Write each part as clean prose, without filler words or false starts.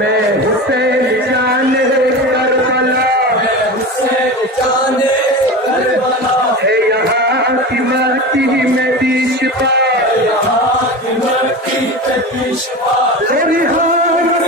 मैं हुसैन जाने करबला, मैं हुसैन जाने करबला, है यहाँ की माटी में भी शिफा, यहाँ की माटी में भी शिफा। मेरी हाथ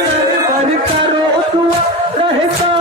पर करो दुआ, रहता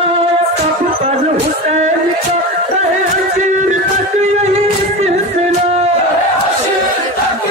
सब पर हुसैन का, रहे हशीर तक यही सिलसिला,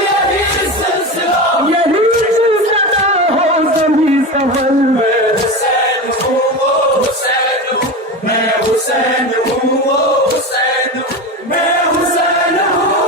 यही सिलसिला, यही सिलसिला हो जमी सफल। मैं हुसैन हूँ वो हुसैन हूँ, मैं हुसैन हूँ वो हुसैन हूँ, मैं हुसैन हूँ वो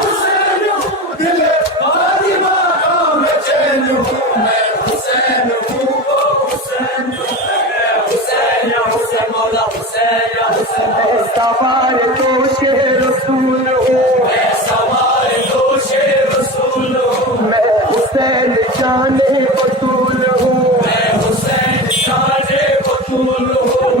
हुसैन हूँ, दिल फातिमा का मैं चैन हूँ, मैं हुसैन हूँ वो हुसैन हूँ, मैं हुसैन या हुसैन मौला हुसैन या हुसैन। मैं सवार दोषे रसूल हूँ, मैं सवार दोषे रसूल हूँ, मैं हुसैन जाने बतूल हूँ, मैं हुसैन जाने बतूल हूँ,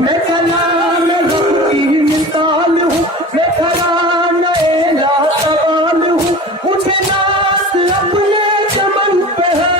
मैं कलाम हक की मिसाल हूँ, मैं घराने लासवाल हूँ, मुझे नाज अपने चमन पे है,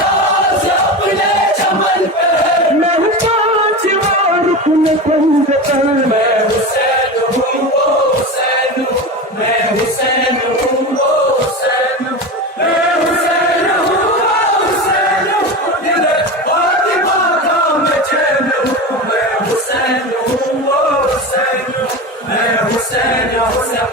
नाज अपने चमन पे है, मैं हूँ पांचवा रुकन पंजतन। मैं हुसैन हूँ वो हुसैन हूँ, मैं हुसैन हूँ वो हुसैन हूँ, मैं हुसैन हूँ वो हुसैन हूँ, दिल फातिमा का मैं चैन हूँ, मैं हुसैन हूँ वो हुसैन हूँ, मैं हुसैन या हुसैन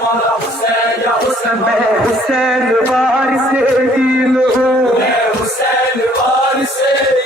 मौला हुसैन या हुसैन। मैं हुसैन वारिस दीन हूँ, मैं हुसैन वारिस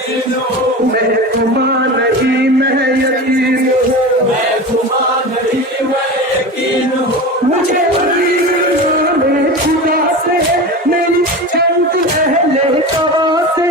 दीन हूँ, मैं गुमा नहीं मैं यकीन हूँ, मैं गुमा नहीं मैं यकीन हूँ, मुझे में खुदा से मेरी जंग अहले तवा से,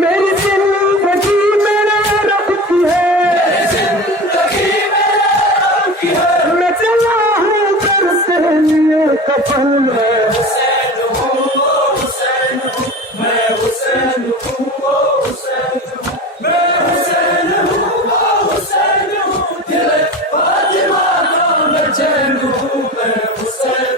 मेरी जिंदगी मेरे रब की है, मेरी जिंदगी मेरे रब की है, मैं चला हूँ घर से लिए कफन। मैं हुसैन हूँ वो हुसैन हूँ, मैं हुसैन हूँ वो हुसैन हूँ, मैं हुसैन हूँ वो हुसैन हूँ, दिल फातिमा का मैं चैन हूँ, मैं हुसैन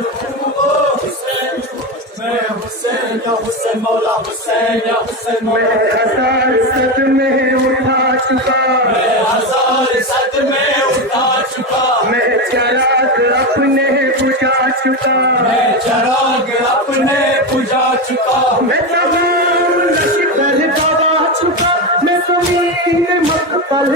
हूँ वो हुसैन हूँ, मैं हुसैन या हुसैन मौला हुसैन या हुसैन। मैं हजार सदमे उठा चुका, मैं हजार सदमे उठा चुका, मैं चिराग अपने बुझा चुका, मैं चिराग अपने बुझा चुका, मैं तमाम लश्कर दबा चुका, मैं ज़मीन मक़बल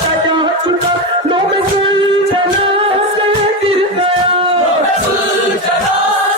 सजा चुका, नो मैं सुलझना से गिर गया, नो मैं सुलझना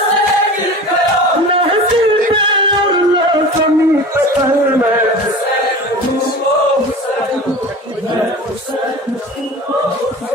से गिर गया, महज़िल में अल्लाह ज़मीन पर। मैं हुसैन हूँ वो हुसैन हूँ, मैं हुसैन हूँ वो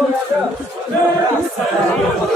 हुसैन हूँ, मैं हुसैन हूँ।